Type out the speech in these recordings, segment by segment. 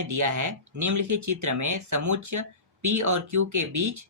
में दिया है, निम्नलिखित चित्र में समुच्चय P और Q के बीच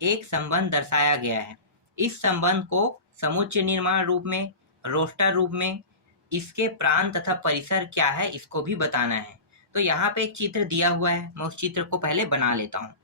एक संबंध दर्शाया गया है। इस संबंध को समुच्चय निर्माण रूप में, रोस्टर रूप में, इसके प्रांत तथा परिसर क्या है इसको भी बताना है। तो यहाँ पे एक चित्र दिया हुआ है, मैं उस चित्र को पहले बना लेता हूँ।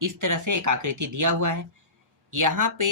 इस तरह से एक आकृति दिया हुआ है। यहाँ पे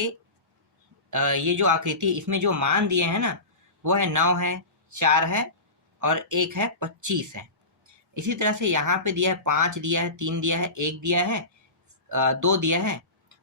ये जो आकृति, इसमें जो मान दिए हैं ना, वो है 9 है, 4 है और 1 है, 25 है। इसी तरह से यहाँ पे दिया है 5 दिया है, 3 दिया है, 1 दिया है, 2 दिया है,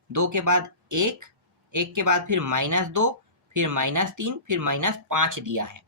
2 के बाद 1, 1 के बाद फिर -2, फिर -3, फिर -5 दिया है।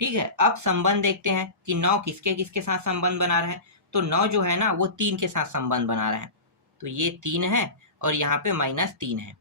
ठीक है, अब संबंध देखते हैं कि 9 किसके किसके साथ संबंध बना रहा है। तो 9 जो है ना वो 3 के साथ संबंध बना रहा है। तो ये 3 है और यहाँ पे -3 है,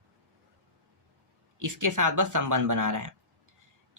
इसके साथ बस संबंध बना रहा है।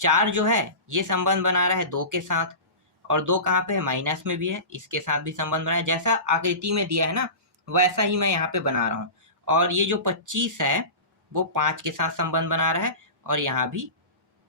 4 जो है ये संबंध बना रहा है 2 के साथ, और 2 कहाँ पे है, माइनस में भी है, इसके साथ भी संबंध बना है। जैसा आकृति में दिया है ना वैसा ही मैं यहाँ पे बना रहा हूँ। और ये जो 25 है वो 5 के साथ संबंध बना रहा है और यहाँ भी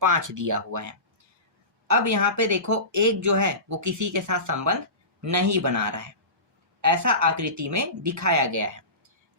5 दिया हुआ है। अब यहाँ पे देखो 1 जो है वो किसी के साथ संबंध नहीं बना रहा है, ऐसा आकृति में दिखाया गया है।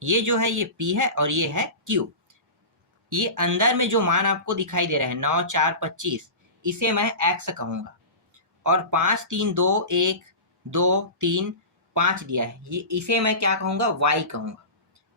ये जो है ये P है और ये है Q। ये अंदर में जो मान आपको दिखाई दे रहा है 9, 4, 25, इसे मैं x कहूंगा। और 5, 3, 2, 1, 2, 3, 5 दिया है, ये इसे मैं क्या कहूंगा, y कहूंगा।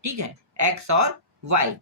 ठीक है, x और y,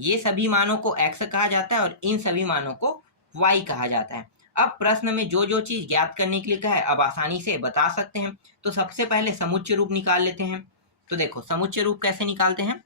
ये सभी मानों को x कहा जाता है और इन सभी मानों को y कहा जाता है। अब प्रश्न में जो जो चीज ज्ञात करने के लिए कहा है अब आसानी से बता सकते हैं। तो सबसे पहले समुच्चय रूप निकाल लेते हैं। तो देखो समुच्चय रूप कैसे निकालते हैं,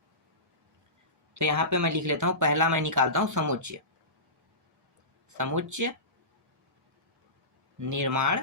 तो यहाँ पे मैं लिख लेता हूं। पहला मैं निकालता हूं समुच्चय, समुच्चय निर्माण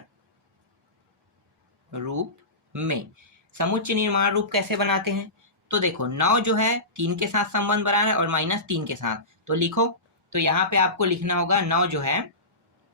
रूप में। समुच्चय निर्माण रूप कैसे बनाते हैं, तो देखो 9 जो है 3 के साथ संबंध बना रहा है और -3 के साथ, तो लिखो। तो यहाँ पे आपको लिखना होगा 9 जो है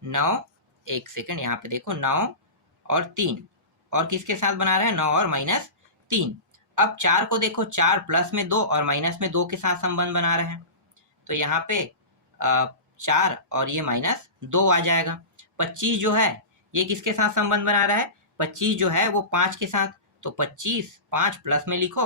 9, एक सेकंड, यहाँ पे देखो 9 और 3, और किसके साथ बना रहा है, 9 और -3। अब 4 को देखो, 4 प्लस में 2 और माइनस में 2 के साथ संबंध बना रहा है। तो यहाँ पे 4 और ये -2 आ जाएगा। 25 जो है ये किसके साथ संबंध बना रहा है, 25 जो है वो 5 के साथ। तो 25 5 प्लस में लिखो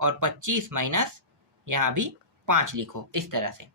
और 25 माइनस यहाँ भी 5 लिखो, इस तरह से।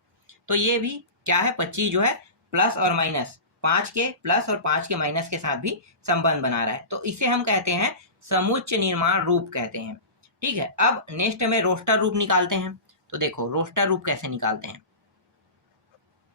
तो ये भी क्या है, 25 जो है प्लस और माइनस, 5 के प्लस और 5 के माइनस के साथ भी संबंध बना रहा है। तो इसे हम कहते हैं समुच्चय निर्माण रूप कहते हैं। ठीक है, अब नेक्स्ट में रोस्टर रूप निकालते हैं। तो देखो रोस्टर रूप कैसे निकालते हैं,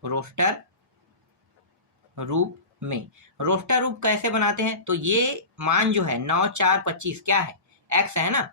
रोस्टर रूप में, रोस्टर रूप कैसे बनाते हैं, तो ये मान जो है 9, 4, 25 क्या है, x है ना,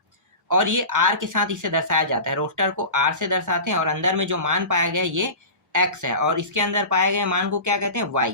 और ये r के साथ इसे दर्शाया जाता है। रोस्टर को r से दर्शाते हैं और अंदर में जो मान पाया गया ये x है और इसके अंदर पाए गए मान को क्या कहते हैं, y।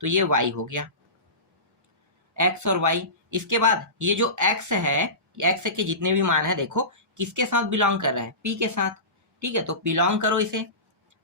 तो ये y हो गया, x और y। इसके बाद ये जो x है, x के जितने भी मान है देखो किसके साथ बिलोंग कर रहा है, p के साथ। ठीक है, तो बिलोंग करो इसे।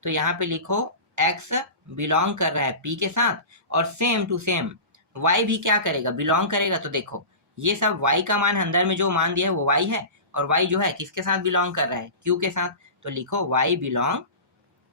तो यहाँ पे लिखो x बिलोंग कर रहा है p के साथ, और सेम टू सेम y भी क्या करेगा, बिलोंग करेगा। तो देखो ये सब y का मान है, अंदर में जो मान दिया है वो y है, और y जो है किसके साथ बिलोंग कर रहा है, q के साथ। तो लिखो y बिलोंग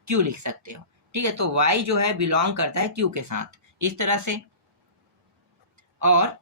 q लिख सकते हो। ठीक है, तो y जो है बिलोंग करता है q के साथ, इस तरह से। और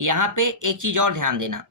यहाँ पे एक चीज और ध्यान देना,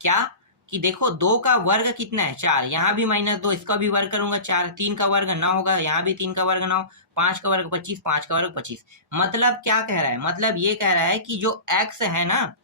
क्या कि देखो 2 का वर्ग कितना है, 4, यहाँ भी -2, इसका भी वर्ग करूंगा 4, 3 का वर्ग 9 होगा, यहाँ भी 3 का वर्ग 9, 5 का वर्ग 25, 5 का वर्ग 25। मतलब क्या कह रहा है, मतलब ये कह रहा है कि जो x है ना,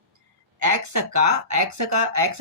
x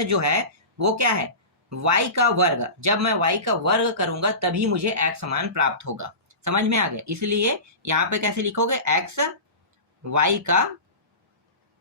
जो है वो क्या है, y का वर्ग। जब मैं y का वर्ग करूंगा तभी मुझे x मान प्राप्त होगा। समझ में आ गया, इसलिए यहाँ पे कैसे लिखोगे, x y का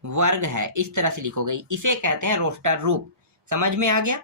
वर्ग है, इस तरह से लिखोगे, इसे कहते हैं रोस्टर रूप। समझ में आ गया।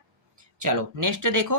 चलो नेक्स्ट देखो,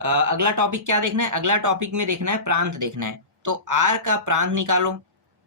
अगला टॉपिक क्या देखना है, अगला टॉपिक में देखना है प्रांत देखना है। तो r का प्रांत निकालो।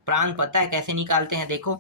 प्रांत पता है कैसे निकालते हैं, देखो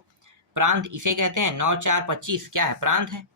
प्रांत इसे कहते हैं 9, 4, 25 क्या है, प्रांत है।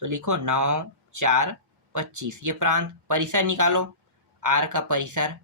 तो लिखो 9, 4, 25 ये प्रांत। परिसर निकालो, r का परिसर,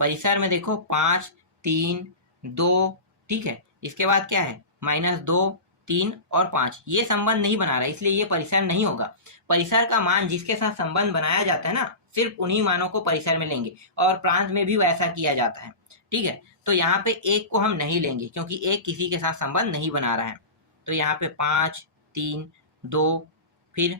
परिसर में देखो 5, 3, 2, ठीक है, इसके बाद क्या है, -2, 3 और 5 ये संबंध नहीं बना रहा, इसलिए ये परिसर नहीं होगा। परिसर का मान जिसके साथ संबंध बनाया जाता है ना, सिर्फ उन्हीं मानों को परिसर में लेंगे, और प्रांत में भी वैसा किया जाता है। ठीक है, तो यहाँ पे 1 को हम नहीं लेंगे क्योंकि 1 किसी के साथ संबंध नहीं बना रहा है। तो यहाँ पे 5, 3, 2, फिर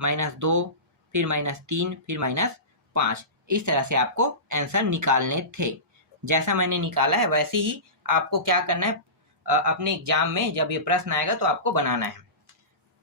-2, फिर -3, फिर -5, इस तरह से आपको आंसर निकालने थे। जैसा मैंने निकाला है वैसे ही आपको क्या करना है, अपने एग्जाम में जब ये प्रश्न आएगा तो आपको बनाना है।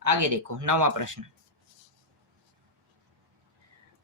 आगे देखो 9वां प्रश्न।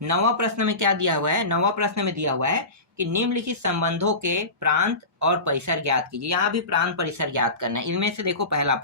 9वां प्रश्न में क्या दिया हुआ है, 9वां प्रश्न में दिया हुआ है कि निम्नलिखित संबंधों के प्रांत और परिसर ज्ञात कीजिए। यहाँ भी प्रांत परिसर ज्ञात करना है। इनमें से देखो पहला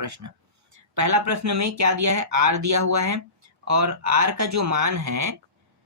प्रश्न में क्या दिया है, r दिया हुआ है, और r का जो मान है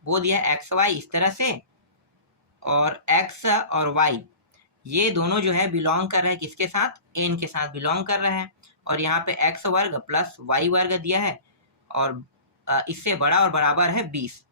वो दिया है xy इस तरह से, और x और y ये दोनों जो है बिलोंग कर रहे हैं किसके साथ, n के साथ बिलोंग कर रहे हैं। और यहाँ पे x वर्ग प्लस y वर्ग दिया है, और इससे बड़ा और बराबर है 20।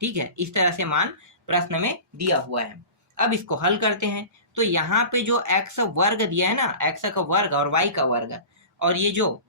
ठीक है, इस तरह से मान प्रश्न में दिया हुआ है। अब इसको हल करते हैं। तो यहाँ पे जो x वर्ग दिया है ना, x का वर्ग और y का वर्ग, और ये जो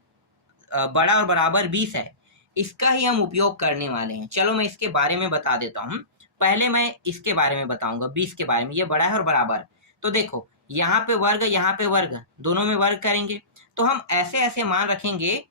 बड़ा और बराबर 20 है, इसका ही हम उपयोग करने वाले हैं। चलो मैं इसके बारे में बता देता हूँ। पहले मैं इसके बारे में बताऊंगा, 20 के बारे में। ये बड़ा है और बराबर, तो देखो यहाँ पे वर्ग, यहाँ पे वर्ग, दोनों में वर्ग करेंगे तो हम ऐसे ऐसे मान रखेंगे।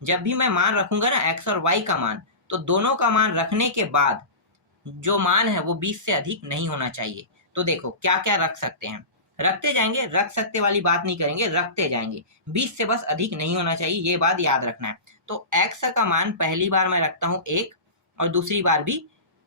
जब भी मैं मान रखूंगा ना x और y का मान, तो दोनों का मान रखने के बाद जो मान है वो 20 से अधिक नहीं होना चाहिए। तो देखो क्या क्या रख सकते हैं, रखते जाएंगे, रख सकते वाली बात नहीं करेंगे, रखते जाएंगे। 20 से बस अधिक नहीं होना चाहिए, ये बात याद रखना है। तो x का मान पहली बार मैं रखता हूँ 1, और दूसरी बार भी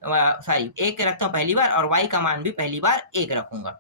1 रखता हूँ पहली बार, और y का मान भी पहली बार 1 रखूंगा।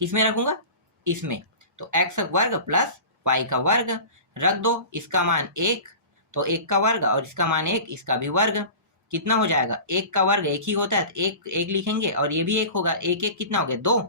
किसमें रखूंगा, इसमें। तो x वर्ग प्लस y का वर्ग रख दो, इसका मान 1, तो 1 का वर्ग, और इसका मान 1, इसका भी वर्ग। कितना हो जाएगा, 1 का वर्ग 1 ही होता है, तो 1 1 लिखेंगे, और ये भी 1 होगा। 1 1 कितना हो गया, 2,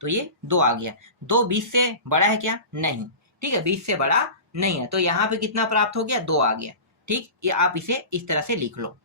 तो ये 2 आ गया। 2 20 से बड़ा है क्या, नहीं। ठीक है, 20 से बड़ा नहीं है, तो यहाँ पे कितना प्राप्त हो गया, 2 आ गया। ठीक, ये आप इसे इस तरह से लिख लो।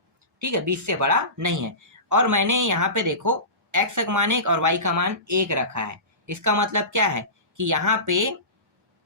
ठीक है, 20 से बड़ा नहीं है। और मैंने यहाँ पे देखो x का मान 1 और y का मान 1 रखा है। इसका मतलब क्या है कि यहाँ पे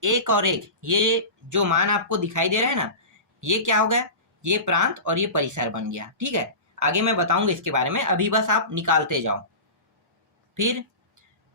1 और 1 ये जो मान आपको दिखाई दे रहा है ना, ये क्या हो गया, ये प्रांत और ये परिसर बन गया। ठीक है, आगे मैं बताऊंगा इसके बारे में, अभी बस आप निकालते जाओ। फिर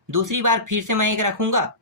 दूसरी बार फिर से मैं 1 रखूंगा,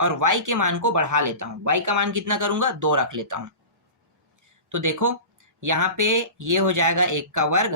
और y के मान को बढ़ा लेता हूँ। y का मान कितना करूंगा, 2 रख लेता हूँ। तो देखो यहाँ पे ये हो जाएगा 1 का वर्ग,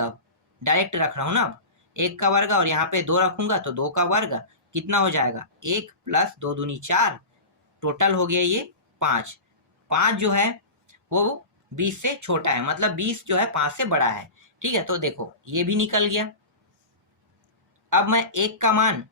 डायरेक्ट रख रहा हूँ ना, 1 का वर्ग, और यहाँ पे 2 रखूंगा तो 2 का वर्ग, कितना हो जाएगा, 1 प्लस 2 दूनी 4, टोटल हो गया ये 5। 5 जो है वो 20 से छोटा है, मतलब 20 जो है 5 से बड़ा है। ठीक है, तो देखो ये भी निकल गया। अब मैं 1 का मान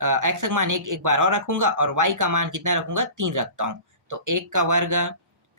x का मान 1 एक बार और रखूंगा, और y का मान कितना रखूंगा, 3 रखता हूँ। तो 1 का वर्ग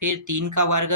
फिर 3 का वर्ग।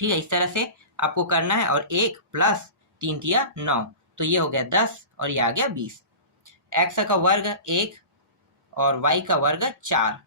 ठीक है, इस तरह से आपको करना है, और 1 प्लस 3 दिया 9, तो ये हो गया 10, और ये आ गया 20। x का वर्ग 1 और y का वर्ग 4,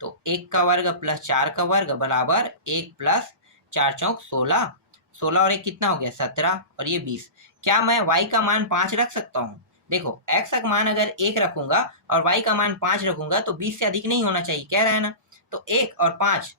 तो 1 का वर्ग प्लस 4 का वर्ग बराबर 1 प्लस 4 चौक 16, 16 और 1 कितना हो गया, 17, और ये 20। क्या मैं y का मान 5 रख सकता हूँ, देखो x का मान अगर 1 रखूंगा और y का मान 5 रखूंगा तो 20 से अधिक नहीं होना चाहिए, कह रहा है ना। तो 1 और 5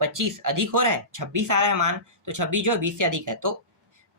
25 अधिक हो रहा है, 26 आ रहा है मान, तो 26 जो है 20 से अधिक है। तो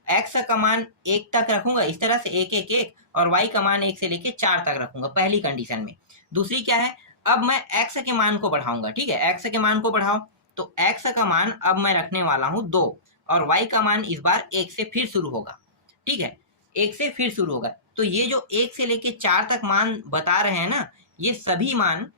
x का मान 1 तक रखूंगा इस तरह से 1 1 1, और y का मान 1 से लेके 4 तक रखूंगा पहली कंडीशन में। दूसरी क्या है, अब मैं x के मान को बढ़ाऊंगा। ठीक है, x के मान को बढ़ाओ, तो x का मान अब मैं रखने वाला हूं 2, और y का मान इस बार 1 से फिर शुरू होगा। ठीक है, 1 से फिर शुरू होगा। तो ये जो 1 से लेके 4 तक मान बता रहे हैं ना, ये सभी मान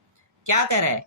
क्या कर रहे हैं,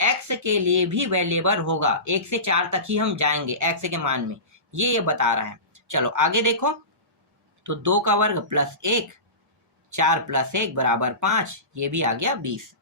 x के लिए भी वैल्यूएबल होगा। 1 से 4 तक ही हम जाएंगे x के मान में, ये बता रहा है। चलो आगे देखो, तो 2 का वर्ग प्लस 1, 4 प्लस 1 बराबर 5, ये भी आ गया 20।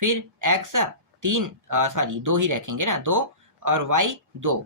फिर x 2 ही रखेंगे ना, 2 और y 2,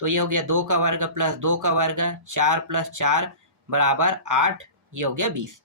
तो ये हो गया 2 का वर्ग प्लस 2 का वर्ग, 4 प्लस 4 बराबर 8, ये हो गया 20।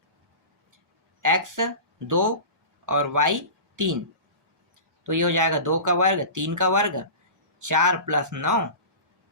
x 2 और y 3, तो ये हो जाएगा 2 का वर्ग 3 का वर्ग 4 प्लस 9,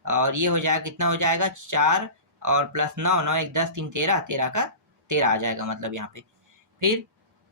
और ये हो जाएगा कितना हो जाएगा, 4 और प्लस 9, 9 1 10 3 13, 13 का 13 आ जाएगा मतलब यहाँ पे। फिर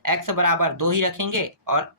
x बराबर 2 ही रखेंगे और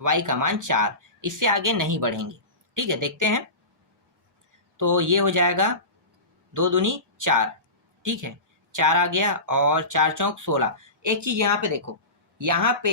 y का मान 4, इससे आगे नहीं बढ़ेंगे। ठीक है, देखते हैं। तो ये हो जाएगा 2 दूनी 4। ठीक है, 4 आ गया और 4 चौक 16। एक चीज यहाँ पे देखो, यहाँ पे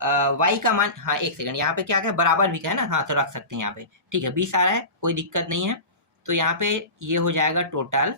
y का मान, हाँ एक सेकंड, यहाँ पे क्या है, बराबर भी का है ना, हाँ तो रख सकते हैं यहाँ पे। ठीक है, 20 आ रहा है, कोई दिक्कत नहीं है। तो यहाँ पे ये हो जाएगा टोटल,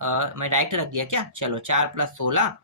मैं डायरेक्ट रख दिया क्या, चलो 4 + 16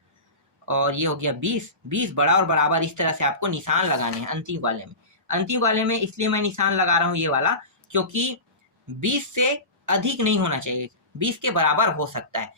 और ये हो गया 20। 20 बड़ा और बराबर इस तरह से आपको निशान लगाने हैं अंतिम वाले में। अंतिम वाले में इसलिए मैं निशान लगा रहा हूँ ये वाला, क्योंकि 20 से अधिक नहीं होना चाहिए, 20 के बराबर हो सकता है।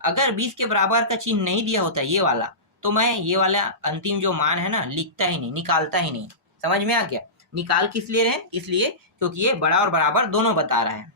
अगर 20 के बराबर का चिन्ह नहीं दिया होता ये वाला, तो मैं ये वाला अंतिम जो मान है ना लिखता ही नहीं, निकालता ही नहीं। समझ में आ गया? निकाल किस लिए रहे, इसलिए क्योंकि ये बड़ा और बराबर दोनों बता रहा है।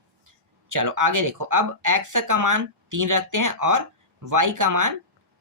चलो आगे देखो, अब x का मान 3 रखते हैं और y का मान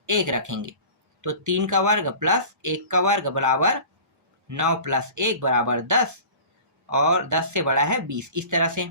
1 रखेंगे। तो 3 का वर्ग प्लस 1 का वर्ग बराबर 9 + 1 बराबर 10 और 10 से बड़ा है 20, इस तरह से।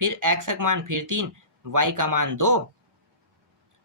फिर x का मान फिर 3, y का मान 2,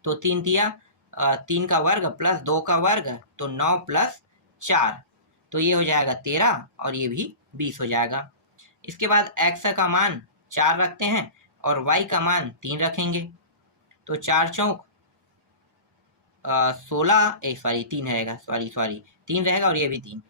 तो 3 तिया 3 का वर्ग प्लस 2 का वर्ग, तो 9 + 4, तो ये हो जाएगा 13 और ये भी 20 हो जाएगा। इसके बाद x का मान 4 रखते हैं और y का मान 3 रखेंगे। तो 4 चौक 16, 3 रहेगा, सॉरी 3 रहेगा और ये भी 3,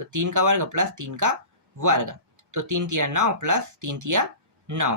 तो 3 का वर्ग प्लस 3 का वर्ग, तो 3 तिया 9 + 3 तिया 9,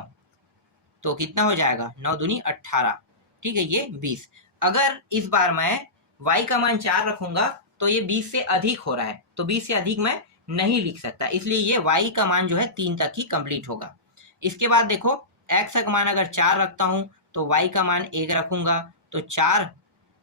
तो कितना हो जाएगा, 9 दूनी 18। ठीक है, ये 20। अगर इस बार मैं y का मान 4 रखूंगा तो ये 20 से अधिक हो रहा है, तो 20 से अधिक मैं नहीं लिख सकता, इसलिए ये y का मान जो है 3 तक ही कंप्लीट होगा। इसके बाद देखो, x का मान अगर 4 रखता हूं तो y का मान 1 रखूंगा, तो 4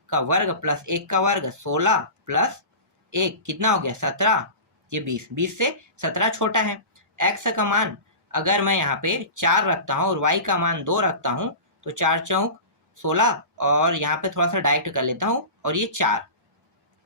का वर्ग प्लस 1 का वर्ग 16 + 1 कितना हो गया, 17, ये 20। 20 से 17 छोटा है। x का मान अगर मैं यहाँ पे 4 रखता हूँ और y का मान 2 रखता हूँ, तो 4 चौक 16 और यहाँ पे थोड़ा सा डायरेक्ट कर लेता हूँ और ये 4।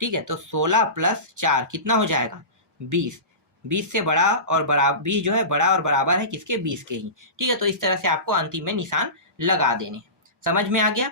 ठीक है, तो 16 + 4 कितना हो जाएगा, 20। 20 से बड़ा और बराबर, 20 जो है बड़ा और बराबर है किसके, 20 के ही। ठीक है, तो इस तरह से आपको अंतिम में निशान लगा देने हैं। समझ में आ गया?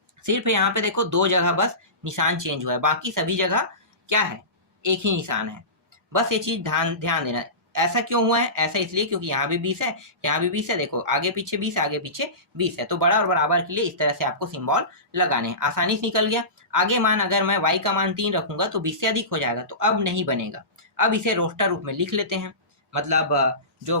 सिर्फ यहाँ पे देखो 2 जगह बस निशान चेंज हुआ है, बाकी सभी जगह क्या है, एक ही निशान है। बस ये चीज ध्यान देना। ऐसा क्यों हुआ है, ऐसा इसलिए क्योंकि यहाँ भी 20 है, यहाँ भी 20 है, देखो आगे पीछे 20, आगे पीछे 20 है, तो बड़ा और बराबर के लिए इस तरह से आपको सिंबल लगाने हैं। आसानी से निकल गया। आगे मान अगर मैं y का मान 3 रखूंगा तो 20 से अधिक हो जाएगा, तो अब नहीं बनेगा। अब इसे रोस्टर रूप में लिख लेते हैं, मतलब जो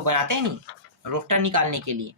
बनाते हैं नहीं रोस्टर निकालने के लिए,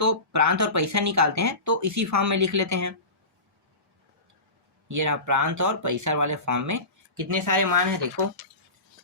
तो प्रांत और पैसा निकालते हैं, तो इसी फॉर्म में लिख लेते हैं। ये रहा प्रांत और पैसा वाले फॉर्म में। कितने सारे मान है देखो,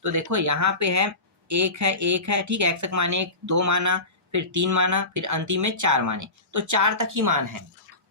तो देखो यहाँ पे है 1 है, 1 है, ठीक है, x का मान 1, 2 माना, फिर 3 माना, फिर अंतिम में 4 माने, तो 4 तक ही मान है,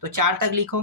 तो 4 तक लिखो।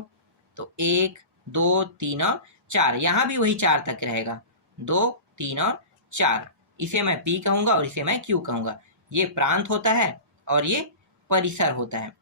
तो 1, 2, 3 और 4, यहाँ भी वही 4 तक रहेगा, 2, 3 और 4। इसे मैं p कहूँगा और इसे मैं q कहूँगा। ये प्रांत होता है और ये परिसर होता है।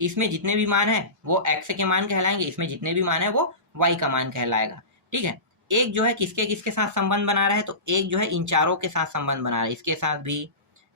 इसमें जितने भी मान है वो x के मान कहलाएंगे, इसमें जितने भी मान है वो y का मान कहलाएगा। ठीक है, एक जो है किसके किसके साथ संबंध बना रहा है, तो एक जो है इन चारों के साथ संबंध बना रहा है, इसके साथ भी,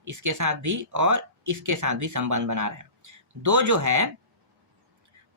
इसके साथ भी और इसके साथ भी संबंध बना रहा है। 2 जो है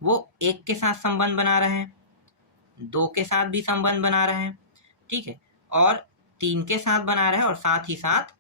वो 1 के साथ संबंध बना रहे हैं, 2 के साथ भी संबंध बना रहे हैं, ठीक है, और 3 के साथ बना रहे हैं और साथ ही साथ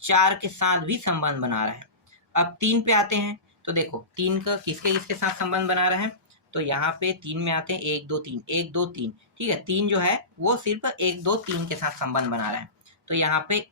4 के साथ भी संबंध बना रहे हैं। अब 3 पे आते हैं, तो देखो 3 का किसके किसके साथ संबंध बना रहे हैं, तो यहाँ पे 3 में आते हैं 1 2 3, 1 2 3, ठीक है, 3 जो है वो सिर्फ 1 2 3 के साथ संबंध बना रहे हैं, तो यहाँ पे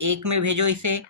1 में भेजो इसे,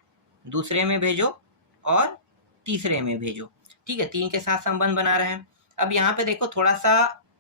दूसरे में भेजो और तीसरे में भेजो, ठीक है, 3 के साथ संबंध बना रहे हैं। अब यहाँ पे देखो थोड़ा सा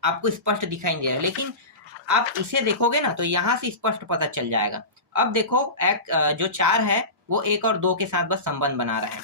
आपको स्पष्ट दिखाई नहीं दे रहा, लेकिन आप इसे देखोगे ना तो यहाँ से स्पष्ट पता चल जाएगा। अब देखो जो 4 है वो 1 और 2 के साथ बस संबंध बना रहा है,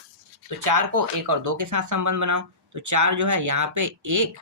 तो 4 को 1 और 2 के साथ संबंध बनाओ, तो 4 जो है यहाँ पे 1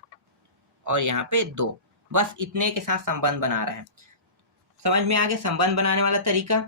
और यहाँ पे 2, बस इतने के साथ संबंध बना रहे हैं। समझ में आ गया संबंध बनाने वाला तरीका?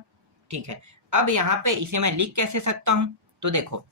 ठीक है, अब यहाँ पे इसे मैं लिख कैसे सकता हूँ, तो देखो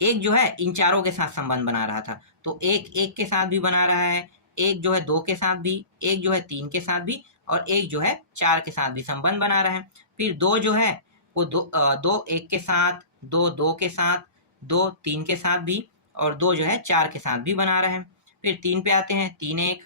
एक जो है इन चारों के साथ संबंध बना रहा था, तो एक 1 के साथ भी बना रहा है, एक जो है 2 के साथ भी, एक जो है 3 के साथ भी और एक जो है 4 के साथ भी संबंध बना रहा है। फिर 2 जो है वो 2 1 के साथ, 2 2 के साथ, 2 3 के साथ भी और 2 जो है 4 के साथ भी बना रहा है। फिर 3 पे आते हैं, 3 1,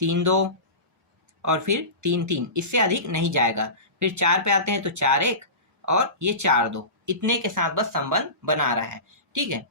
3 2 और फिर 3 3, इससे अधिक नहीं जाएगा। फिर 4 पे आते हैं तो 4 1 और ये 4 2, इतने के साथ बस संबंध बना रहा है। ठीक है,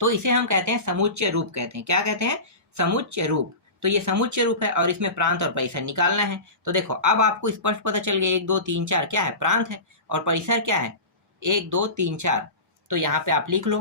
तो इसे हम कहते हैं समुच्चय रूप कहते हैं। क्या कहते हैं? समुच्चय रूप। तो ये समुच्चय रूप है और इसमें प्रांत और परिसर निकालना है। तो देखो अब आपको स्पष्ट पता चल गया, 1 2 3 4 क्या है? प्रांत है। और परिसर क्या है? 1 2 3 4। तो यहाँ पे आप लिख लो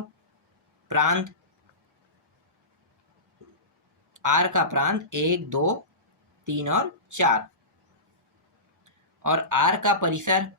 प्रांत, आर का प्रांत 1 2 3 और 4, और आर का परिसर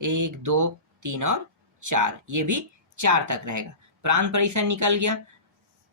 1 2 3 और 4, ये भी 4 तक रहेगा। प्रांत परिसर निकल गया।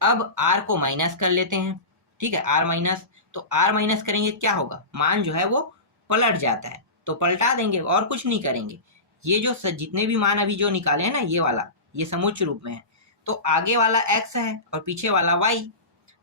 अब आर को माइनस कर लेते हैं। ठीक है, आर माइनस, तो आर माइनस करेंगे क्या होगा? मान जो है वो पलट जाता है, तो पलटा देंगे और कुछ नहीं करेंगे। ये जो जितने भी मान अभी जो निकाले हैं ना, ये वाला, ये समुच्चय रूप में है। तो आगे वाला x है और पीछे वाला y,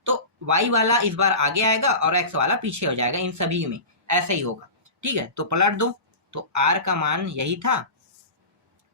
तो y वाला इस बार आगे आएगा और x वाला पीछे हो जाएगा। इन सभी में ऐसे ही होगा। ठीक है, तो पलट दो, तो r का मान यही था।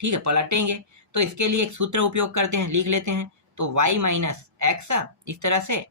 ठीक है, पलटेंगे तो इसके लिए एक सूत्र उपयोग करते हैं, लिख लेते हैं। तो y माइनस एक्स इस तरह से,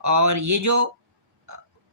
और ये जो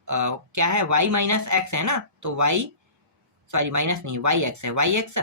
क्या है, y माइनस एक्स है ना, तो y, सॉरी माइनस नहीं, वाई एक्स है, वाई एक्स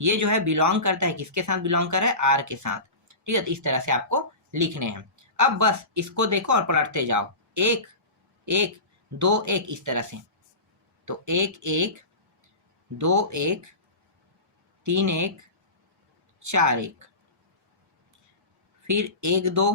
ये जो है बिलोंग करता है, किसके साथ बिलोंग कर रहा है? आर के साथ। ठीक है, तो इस तरह से आपको लिखने हैं। अब बस इसको देखो और पलटते जाओ, 1 1 2 1 इस तरह से। तो 1 1 2 1 3 1 4 1, फिर 1 2,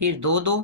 फिर 2 2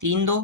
3 2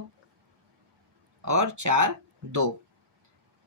और 4 2,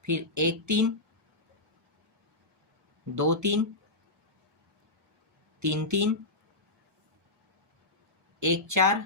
फिर 1 3 2 3 3 3 1 4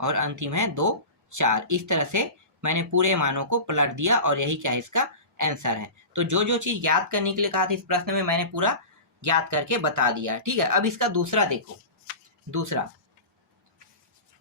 और अंतिम है 2 4। इस तरह से मैंने पूरे मानों को पलट दिया और यही क्या है, इसका आंसर है। तो जो जो चीज ज्ञात करने के लिए कहा था इस प्रश्न में, मैंने पूरा ज्ञात करके बता दिया। ठीक है, अब इसका दूसरा देखो।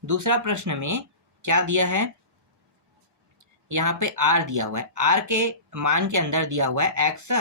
दूसरा प्रश्न में क्या दिया है? यहाँ पे r दिया हुआ है, r के मान के अंदर दिया हुआ है x,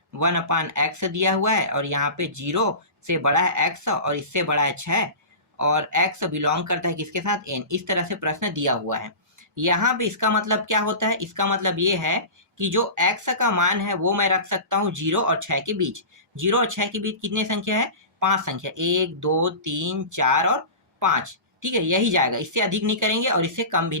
1/x दिया हुआ है, और यहाँ पे 0 से बड़ा है x और इससे बड़ा है 6, और x बिलोंग करता है किसके साथ? n। इस तरह से प्रश्न दिया हुआ है। यहाँ पे इसका मतलब क्या होता है? इसका मतलब ये है कि जो x का मान है वो मैं रख सकता हूँ 0 और 6 के बीच। 0 और 6 के बीच कितनी संख्या है? 5 संख्या, 1 2 3 4 और 5। ठीक है, यही जाएगा, इससे अधिक नहीं करेंगे और इससे कम भी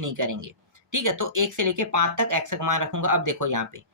नहीं करेंगे। ठीक है, तो 1 से लेके 5 तक x का मान रखूंगा। अब देखो यहाँ पे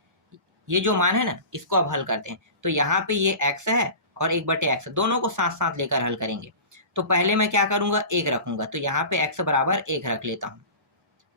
ये जो मान है ना, इसको अब हल करते हैं। तो यहाँ पे ये x है और 1/x, दोनों को साथ साथ लेकर हल करेंगे। तो पहले मैं क्या करूंगा? 1 रखूंगा, तो यहाँ पे x बराबर 1 रख लेता हूँ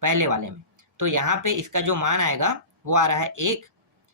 पहले वाले में। तो यहाँ पे इसका जो मान आएगा वो आ रहा है 1,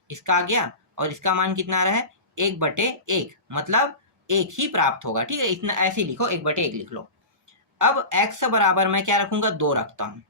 इसका आ गया, और इसका मान कितना आ रहा है? 1/1, मतलब 1 ही प्राप्त होगा। ठीक है, इतना ऐसे लिखो, 1/1 लिख लो। अब x बराबर मैं क्या रखूंगा? 2 रखता हूँ,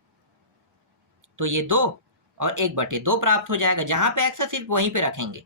तो ये 2 और 1/2 प्राप्त हो जाएगा। जहां पे x है सिर्फ वहीं पे रखेंगे।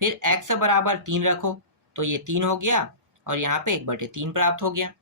फिर x बराबर 3 रखो, तो ये 3 हो गया, और यहाँ पे 1/3 प्राप्त हो गया।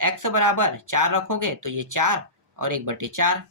x बराबर 4 रखोगे तो ये 4 और 1/4।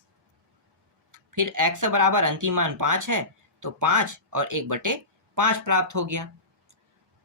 फिर x बराबर अंतिम मान 5 है, तो 5 और 1/5 प्राप्त हो गया।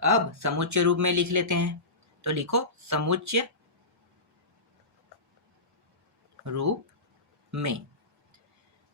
अब समुच्चय रूप में लिख लेते हैं, तो लिखो समुच्चय रूप में।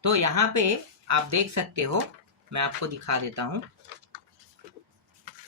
तो यहाँ पे आप देख सकते हो, मैं आपको दिखा देता हूँ।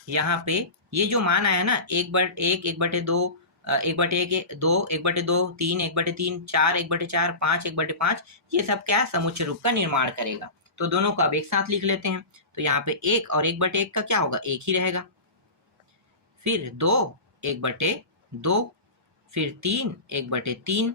यहाँ पे ये जो मान आया ना, 1/1, 1/2, 1/1, 2, 1/2, 3, 1/3, 4, 1/4, 5, 1/5, ये सब क्या है? समुच्चय रूप का निर्माण करेगा। तो दोनों को अब एक साथ लिख लेते हैं। तो यहाँ पे 1 और 1/1 का क्या होगा? 1 ही रहेगा। फिर 2 1/2, फिर 3 1/3,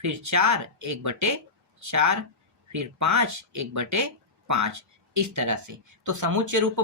फिर 4 1/4, फिर 5 1/5, इस तरह से। तो समुच्चय रूप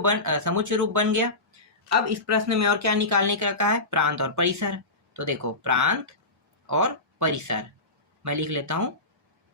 बन गया। अब इस प्रश्न में और क्या निकालने का कहा है? प्रांत और परिसर। तो देखो प्रांत और परिसर, मैं लिख लेता हूं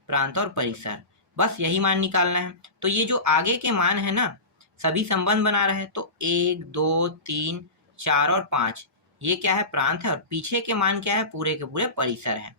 प्रांत और परिसर, बस यही मान निकालना है। तो ये जो आगे के मान है ना, सभी संबंध बना रहे हैं। तो 1 2 3 4 और 5, ये क्या है? प्रांत है, और पीछे के मान क्या है? पूरे के पूरे परिसर है।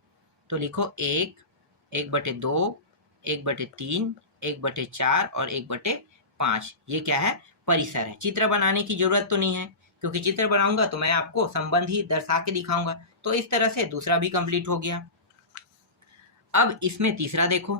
तो लिखो 1 1/2, 1/3, 1/4 और 1/5, ये क्या है? परिसर है। चित्र बनाने की जरूरत तो नहीं है, क्योंकि चित्र बनाऊंगा तो मैं आपको संबंध ही दर्शा के दिखाऊंगा। तो इस तरह से दूसरा भी कंप्लीट हो गया। अब इसमें तीसरा देखो,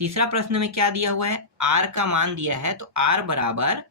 तीसरा प्रश्न में क्या दिया हुआ है, r का मान दिया है, तो r बराबर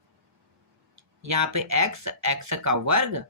यहाँ पे x का वर्ग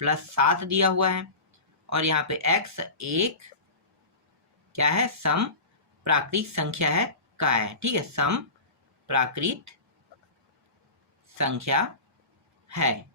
प्लस 7 दिया हुआ है, और यहाँ पे x एक क्या है, सम प्राकृत संख्या है का है। ठीक है, सम प्राकृत संख्या है,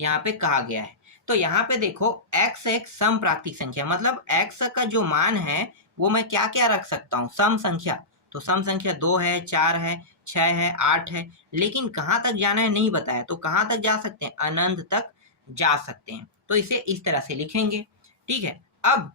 यहाँ पे कहा गया है। तो यहाँ पे देखो x एक सम प्राकृत संख्या, मतलब x का जो मान है वो मैं क्या क्या रख सकता हूँ, सम संख्या। तो सम संख्या 2 है, 4 है, 6 है, 8 है, लेकिन कहाँ तक जाना है नहीं बताया। तो कहाँ तक जा सकते हैं, अनंत तक जा सकते हैं। तो इसे इस तरह से लिखेंगे। ठीक है, अब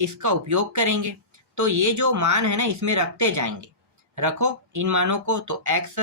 इसका उपयोग करेंगे। तो ये जो मान है ना, इसमें रखते जाएंगे, रखो इन मानों को। तो x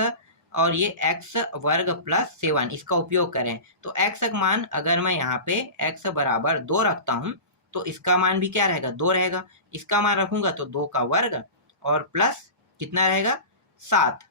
और ये x वर्ग प्लस 7 इसका उपयोग करें, तो x का मान अगर मैं यहाँ पे x बराबर 2 रखता हूँ तो इसका मान भी क्या रहेगा, 2 रहेगा। इसका मान रखूंगा तो 2 का वर्ग और प्लस कितना रहेगा, 7।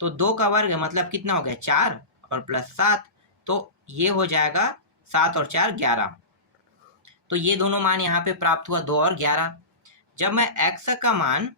तो 2 का वर्ग मतलब कितना हो गया, 4 और प्लस 7, तो ये हो जाएगा 7 और 4 11। तो ये दोनों मान यहाँ पे प्राप्त हुआ, 2 और 11। जब मैं x का मान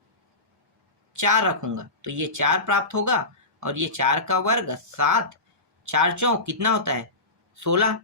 4 रखूंगा तो ये 4 प्राप्त होगा, और ये 4 का वर्ग 7, 4 चौक कितना होता है, 16।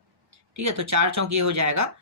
ठीक है, तो 4 चौक ये हो जाएगा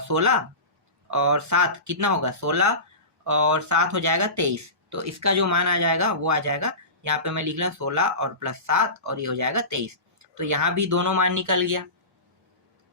16, और 7 कितना होगा, 16 और 7 हो जाएगा 23। तो इसका जो मान आ जाएगा वो आ जाएगा, यहाँ पे मैं लिख रहा हूँ 16 और प्लस 7, और ये हो जाएगा 23। तो यहाँ भी दोनों मान निकल गया।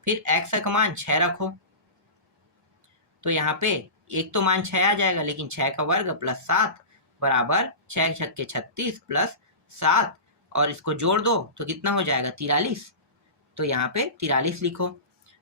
फिर x का मान 6 रखो, तो यहाँ पे एक तो मान 6 आ जाएगा, लेकिन 6 का वर्ग प्लस 7 बराबर 6 छक्के 36 प्लस 7, और इसको जोड़ दो तो कितना हो जाएगा, 43। तो यहाँ पे 43 लिखो।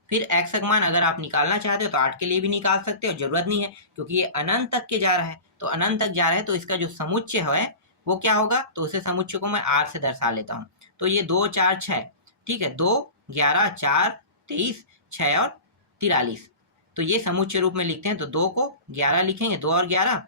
फिर x का मान अगर आप निकालना चाहते हो तो 8 के लिए भी निकाल सकते हो, जरूरत नहीं है क्योंकि ये अनंत तक के जा रहा है। तो अनंत तक जा रहा है तो इसका जो समुच्चय है वो क्या होगा, तो उसे समुच्चय को मैं 8 से दर्शा लेता हूँ। तो ये 2 4 6, ठीक है, 2 11 4 23 6 और 43। तो ये समुच्चय रूप में लिखते हैं। तो 2 को 11 लिखेंगे, 2 और 11,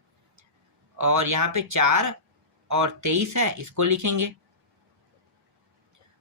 और यहाँ पे 4 और 23 है, इसको लिखेंगे,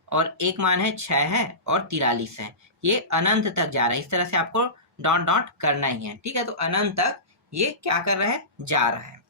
और एक मान है 6 है और 43 है। ये अनंत तक जा रहा है, इस तरह से आपको डॉट डॉट करना ही है। ठीक है, तो अनंत तक ये क्या कर रहा है, जा रहा है।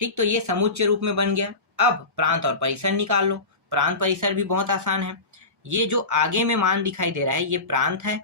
ठीक, तो ये समुच्चय रूप में बन गया। अब प्रांत और परिसर निकाल लो। प्रांत परिसर भी बहुत आसान है। ये जो आगे में मान दिखाई दे रहा है ये प्रांत है,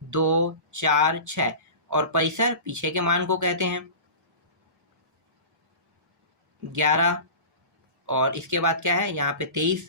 2 4 6, और परिसर पीछे के मान को कहते हैं 11, और इसके बाद क्या है यहाँ पे 23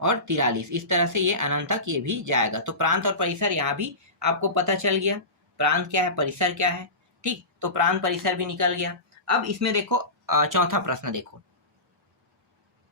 और 43। इस तरह से ये अनंत तक ये भी जाएगा। तो प्रांत और परिसर यहाँ भी आपको पता चल गया, प्रांत क्या है, परिसर क्या है। ठीक, तो प्रांत परिसर भी निकल गया। अब इसमें देखो चौथा प्रश्न देखो।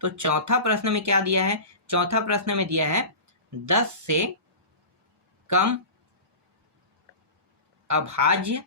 तो चौथा प्रश्न में क्या दिया है, चौथा प्रश्न में दिया है 10 से कम अभाज्य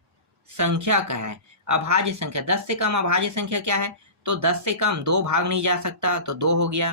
संख्या का है। अभाज्य संख्या, 10 से कम अभाज्य संख्या क्या है, तो 10 से कम 2 भाग नहीं जा सकता, तो 2 हो गया।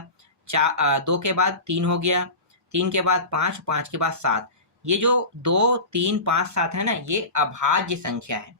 2 के बाद 3 हो गया, 3 के बाद 5, 5 के बाद 7। ये जो 2 3 5 7 है ना, ये अभाज्य संख्या है।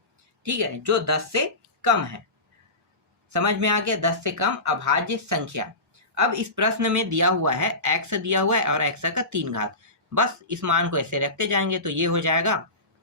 ठीक है, जो 10 से कम है। समझ में आ गया, 10 से कम अभाज्य संख्या। अब इस प्रश्न में दिया हुआ है x दिया हुआ है और x का 3 घात। बस इस मान को ऐसे रखते जाएंगे तो ये हो जाएगा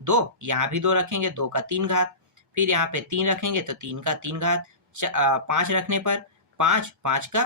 2, यहाँ भी 2 रखेंगे, 2 का 3 घात, फिर यहाँ पे 3 रखेंगे तो 3 का 3 घात, 5 रखने पर 5 का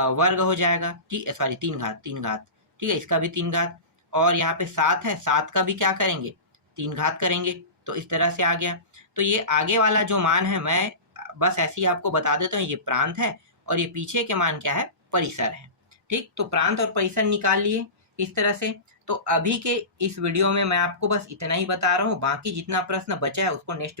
वर्ग हो जाएगा। ठीक है, सॉरी 3 घात, 3 घात, ठीक है, इसका भी 3 घात, और यहाँ पे 7 है, 7 का भी क्या करेंगे, 3 घात करेंगे। तो इस तरह से आ गया। तो ये आगे वाला जो मान है मैं बस ऐसे ही आपको बता देता हूँ, ये प्रांत है और ये पीछे के मान क्या है, परिसर है। ठीक, तो प्रांत और परिसर निकाल लिए इस तरह से। तो अभी के इस वीडियो में मैं आपको बस इतना ही बता रहा हूँ, बाकी जितना प्रश्न बचा है उसको नेक्स्ट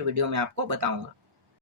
वीडियो में आपको बताऊंगा।